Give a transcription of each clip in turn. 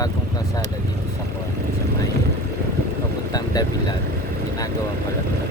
bagong kalsada dito sa Kuan, sa may papuntang Dabilan. Ginagawa pala ito.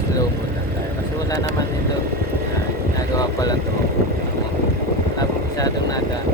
Slow mo lang tayo kasi wala naman ito. Ginagawa pala ito. Wala ko masyadong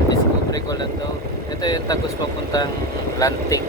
discovery ko lang ito. Ito yung tagos papuntang Lantic,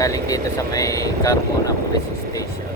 galing dito sa may Carmona Police Station.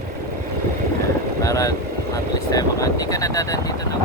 Para mabilis tayo hindi ka nadadaan dito na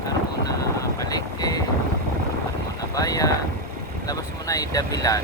Carmona Palengke, Carmona Bayan, labas mo na yung Dabilan,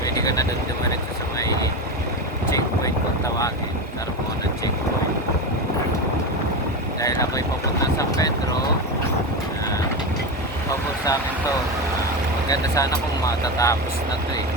pwede ka na doon dumiretso sa may checkpoint kung tawagin, Carmona checkpoint. Dahil ako'y papunta sa San Pedro, pabor sa akin to. Maganda sana kung matatapos na to eh.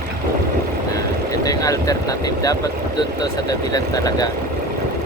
Ito yung alternative, dapat doon to sa Dabilan talaga,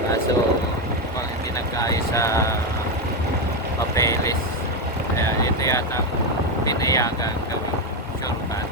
kaso mukhang hindi nagkaayos sa papeles, kaya ito yata tinayagan gawin shortcut.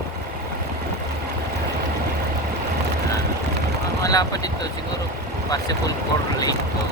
Mukhang wala pa dito, siguro possible 4 lane to.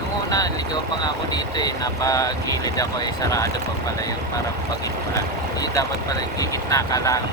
Nung una ligaw pa nga ako dito eh, napagilid ako eh, sarado pa pala yun, parang pag-ipa hindi dapat pala gigitna ka lang.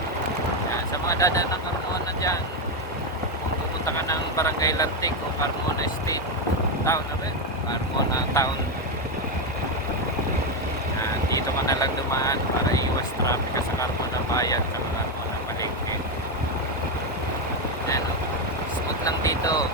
Sa mga dadaan ng Carmona dyan, pupunta ka ng Barangay Lantic o Carmona State Town na ba? Carmona Town. Dito ka na lang dumaan para iwas traffic ka sa Carmona Bayan sa Carmona Palengke. Yan, smooth lang dito.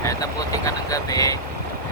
Kahit nabuti ka ng gabi,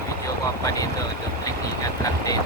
video ko pa dito, doon ingat lang din.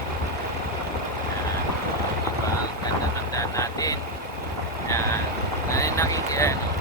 Ang ganda ng daan natin.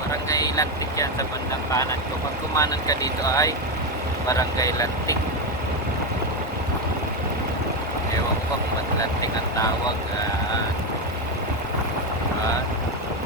Barangay Lantic yan sa bandang kanan ko. Pag kumanan ka dito ay Barangay Lantic. Ewan ko kung ba't Lantic ang tawag.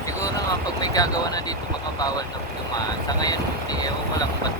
Siguro nga pag may gagawa na dito baka bawal na dumaan. Sa ngayon hindi, ewan ko lang kung ba't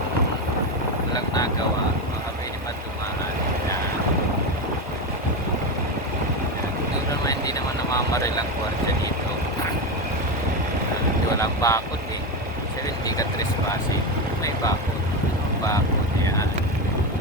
walang nagawa. Baka pwede pa dumaan. Siguro naman hindi naman namamaril ang kwarsa dito. Walang bakod eh, kasi hindi ka trespassing, may bakod, yan.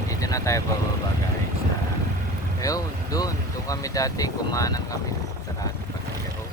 Dito na tayo bababa guys. Ayun, doon kami dati, kumanan kami sarado pa tayo.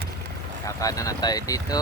Kakanan na tayo dito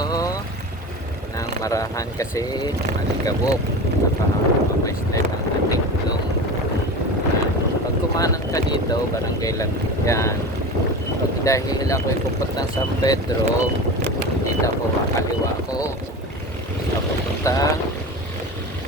ng marahan kasi malikabok, napapapaislide ang ating tulong. Pag kumanan ka dito, barangay lang yan. Pag dahil ako'y pupuntang San Pedro, dito ako makaliwa ko sa papuntang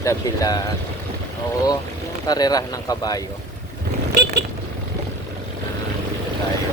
Dabilan, oo, yung karera ng kabayo. Dito tayo.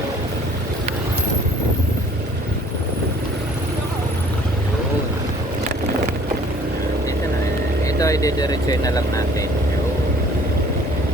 Dito na, ito ay didiretso na lang natin.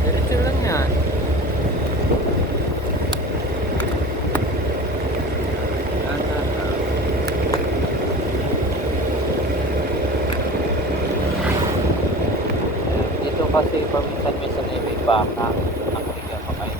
Diretso lang yan. Kasi paminsan-minsan ay may baka nakaliga pa kayo,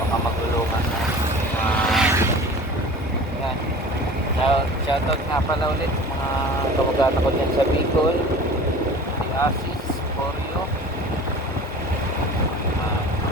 baka magulungan na. Yan, shoutout nga pala ulit mga kamag-anak ko dyan sa Bicol, si Asis, Oreo,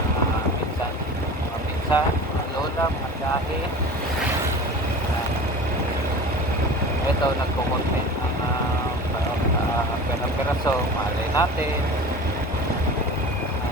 mga pinsan, mga lola, mga tiyahe. Ito nagko-content ng pera-peraso, malay natin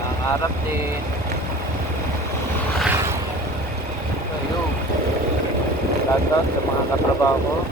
ang harap din. So yun, shoutout sa mga katrabaho ko.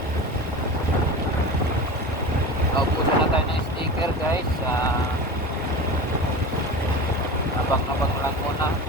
Naubusan na tayo ng sticker guys. Abang-abang lang muna,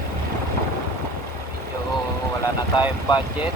medyo wala na tayong budget,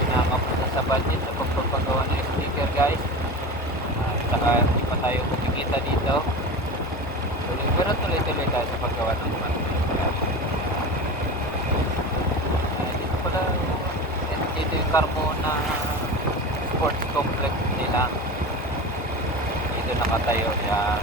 pinakapos na sa budget sa pagpapagawa ng sticker guys. Saka hindi pa tayo kumikita dito. Pero tuloy-tuloy tayo sa paggawa ng dito pala, dito yung Carmona Sports Complex nila. Dito nakatayo yan,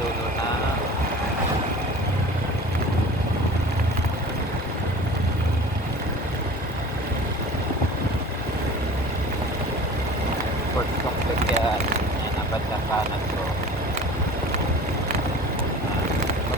dulo na. Sports Complex yan, yan ang bandang kanan ko.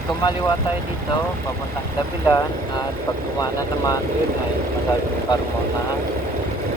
kumaliwa tayo dito, papuntang Dabilan, at pag kumana naman, yun ay masabi ni Carmona,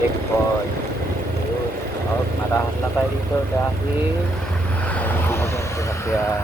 checkpoint. Yun. Oh, marahan na tayo dito dahil hindi na yung sinakyan.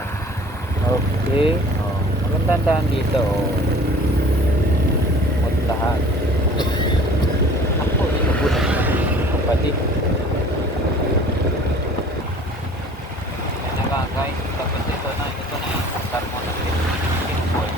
Okay. Oh, magandang daan dito. Oh. Puntahan. Ako, inubunan na yung kapatid. Yan na nga guys, tapos ito na yung Carmona checkpoint.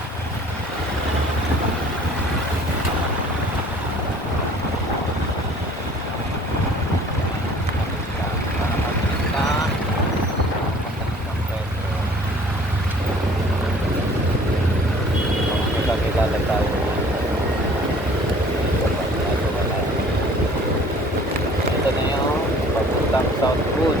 Ito na yung papuntang Southwood,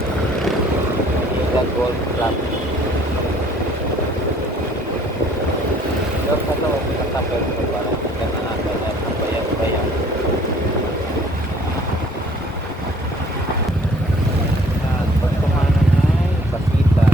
Manila Golf Club. Yung sa loob ng kapel ko para hindi na natin at ang bayan-bayan. Yan, pag kumanan ay Pasita.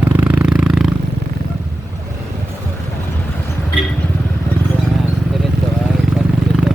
Yan, diretso ay Pasita.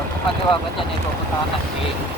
Pag kumaliwagan dyan, pupunta ka ng CNT.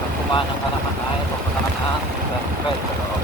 Pag kumanang ka naman ay pupunta ka ng Bell sa loob.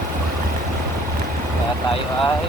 Kaya tayo ay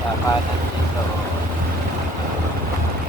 kanan dito.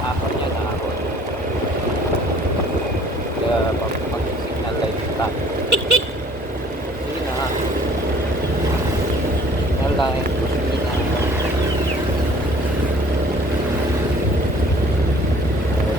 Akon yan, akon. Kaya mag-signal light stop. Sige na. Signal light. Sige na.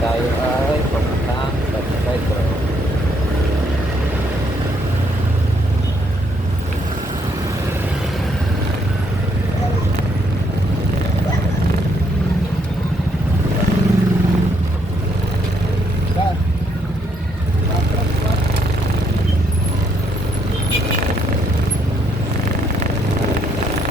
Tayo ay papuntang Pedro.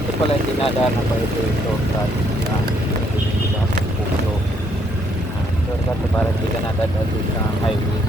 Ito pala yung dinadaan pa ito puso. Kasi para hindi ka nadadalo sa highway.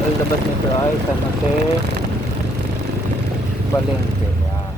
Ang labas nito ay San Jose Palengke. Yan.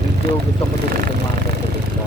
Video gusto ko dito sa mga kasalita.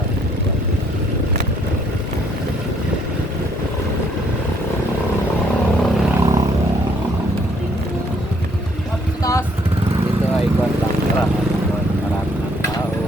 Dito ay kwantang marami ng tao.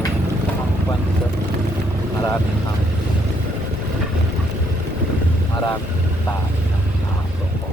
Maraming taas ng aso ko.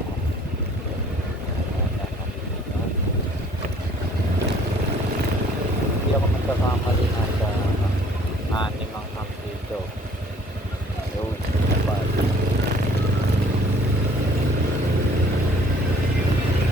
Hindi ako magkakamali na sa animang camp dito. Yun, sinabal.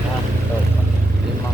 Yan, ito. Lima.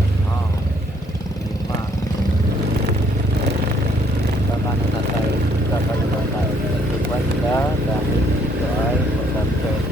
Kakano na tayo. Kakano na tayo. Nagpapalda dahil dito ay masarap.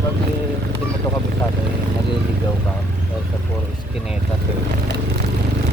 Pag hindi mo ito kabisado, naliligaw ka dahil sa puro iskineta.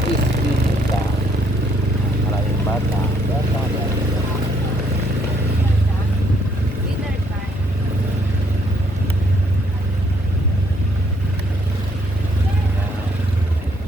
Iskineta. Maraming bata.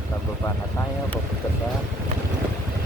Bababa na tayo, papunta sa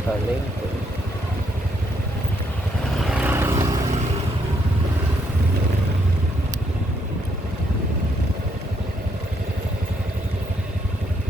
Palengke.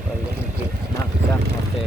Palengke ng San Jose.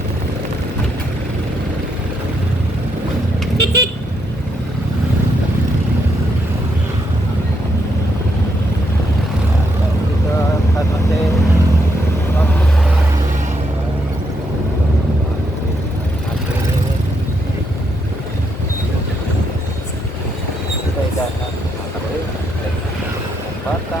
bata.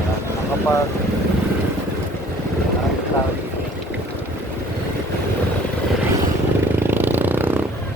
Marami nakapag. Maraming tao dito.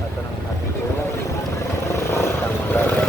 Ito ng ating tulong. Isang maganda.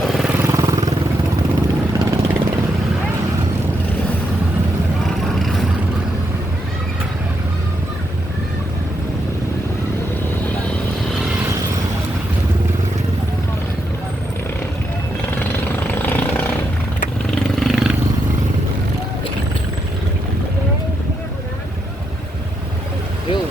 Yun.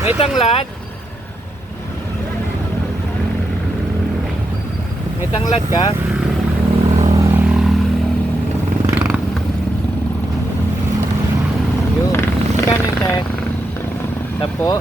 May tanglad. May tanglad ka? Yun. Kanin tayo. Tapo.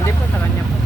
Hindi po, sa kanya po.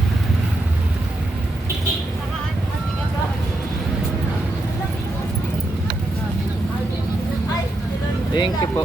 Thank you po.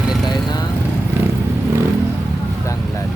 Bili tayo ng tanglad.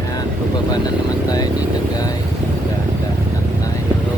Yan, bababa na naman tayo dito guys. Dahan-dahan lang tayo.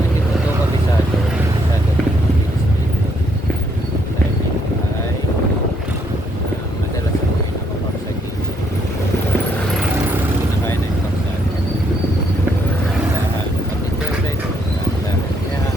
Hindi po ito kabisado. Kabisado po mabilis dito. Dahil dito ay madalas ako nakapagpag dito. Nakaya na yung pagsado. Dahil matitira ito. Dahil yan.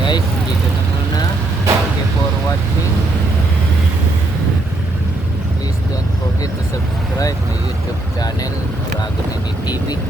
Guys, dito na muna. Thank you for watching. Please don't forget to subscribe my YouTube channel, Uragon Mini TV.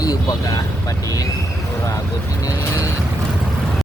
Iyo baga patin Uragon Mini.